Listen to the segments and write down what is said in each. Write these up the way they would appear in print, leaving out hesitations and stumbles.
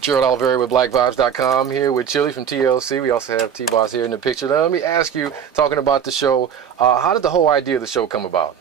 Gerald Oliveri with BlackVibes.com here with Chilli from TLC. We also have T-Boz here in the picture. Now, let me ask you, talking about the show, how did the whole idea of the show come about?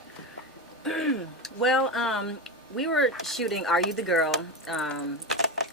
Well, we were shooting Are You the Girl?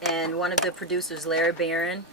And one of the producers, Larry Barron,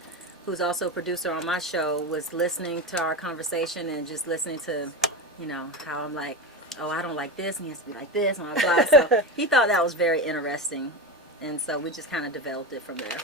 who's also a producer on my show, was listening to our conversation and just listening to, you know, how I'm like, oh, I don't like this, and he has to be like this, and blah, blah. So he thought that was very interesting. And so we just kind of developed it from there.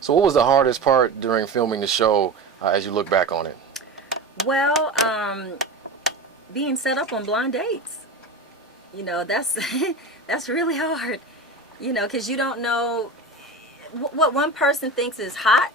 So what was the hardest part during filming the show as you look back on it? Well, being set up on blind dates. You know, that's that's really hard. You know, because you don't know what one person thinks is hot.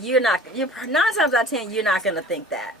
You're 9 times out of 10, you're not going to think that.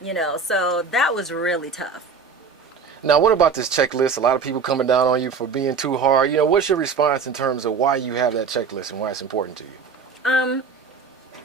You know, so that was really tough. Now, what about this checklist? A lot of people coming down on you for being too hard. You know, what's your response in terms of why you have that checklist and why it's important to you?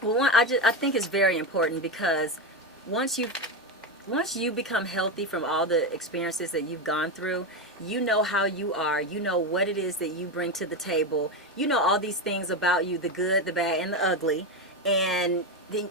Well, I think it's very important because once you become healthy from all the experiences that you've gone through, you know how you are. You know what it is that you bring to the table. You know all these things about you, the good, the bad, and the ugly. And then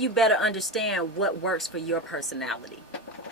you better understand what works for your personality.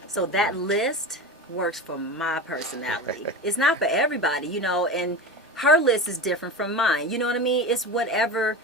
So that list works for my personality. It's not for everybody, you know, and her list is different from mine. You know what I mean? It's whatever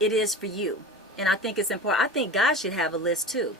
it is for you. And I think it's important. I think guys should have a list too.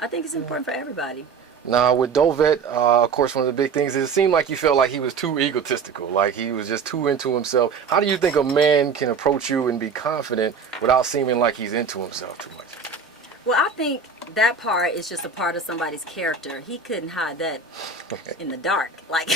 I think it's important for everybody. Now, with Dovet, of course, one of the big things is it seemed like you felt like he was too egotistical, like he was just too into himself. How do you think a man can approach you and be confident without seeming like he's into himself too much? Well, I think that part is just a part of somebody's character. He couldn't hide that in the dark. Like,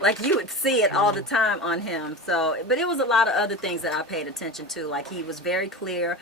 like you would see it all the time on him. So, but it was a lot of other things that I paid attention to. Like he was very clear.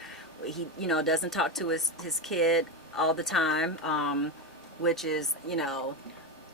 He, you know, doesn't talk to his kid all the time, which is, you know,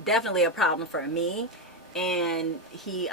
definitely a problem for me. And he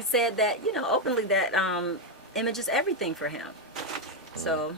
said that, you know, openly that image is everything for him. So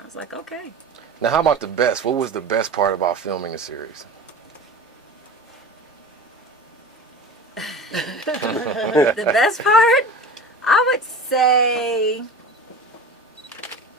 I was like, okay. Now, how about the best? What was the best part about filming the series? The best part? I would say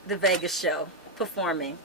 the Vegas show, performing.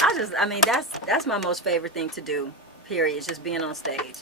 I mean, that's my most favorite thing to do, period, just being on stage.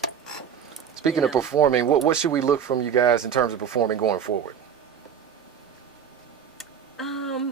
Speaking of performing, what should we look from you guys in terms of performing going forward?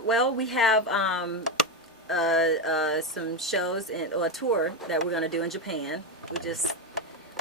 Well, we have some shows or a tour that we're going to do in Japan. We just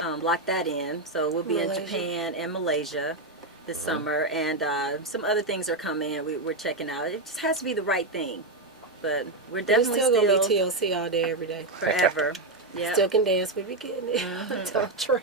locked that in. So we'll be in Japan and Malaysia this summer. And some other things are coming we're checking out. It just has to be the right thing. But we're definitely still going to be TLC all day, every day. Forever. Yeah. Still can dance, we be getting it. Don't trip.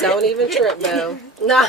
Don't even trip, though. No.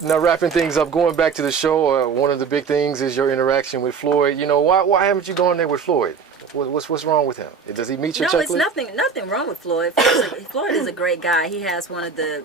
Now, wrapping things up, going back to the show, one of the big things is your interaction with Floyd. You know, why haven't you gone there with Floyd? What's wrong with him? Does he meet your checklist? No, it's nothing wrong with Floyd. Floyd is a great guy. He has one of the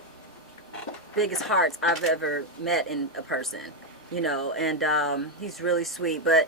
biggest hearts I've ever met in a person. You know, and he's really sweet. But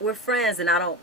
we're friends, and I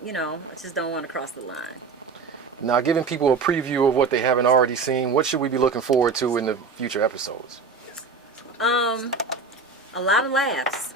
just don't want to cross the line. Now, giving people a preview of what they haven't already seen, what should we be looking forward to in the future episodes? A lot of laughs.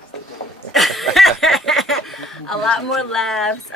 A lot more laughs.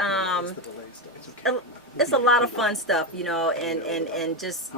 It's a lot of fun stuff, you know, and just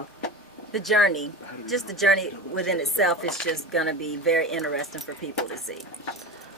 the journey. Just the journey within itself is just going to be very interesting for people to see.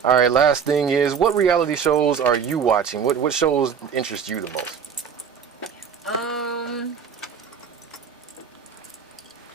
All right, last thing is, what reality shows are you watching? What shows interest you the most?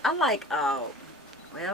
I like, well, I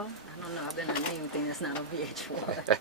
don't know, I've been on anything that's not on VH1.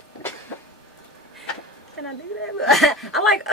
Can I do that? I like,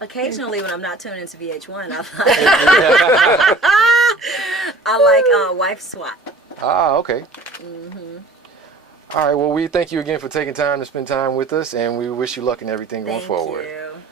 occasionally when I'm not tuning into VH1, I like Wife Swap. Ah, okay. All right, well, we thank you again for taking time to spend time with us, and we wish you luck in everything going forward. Thank you.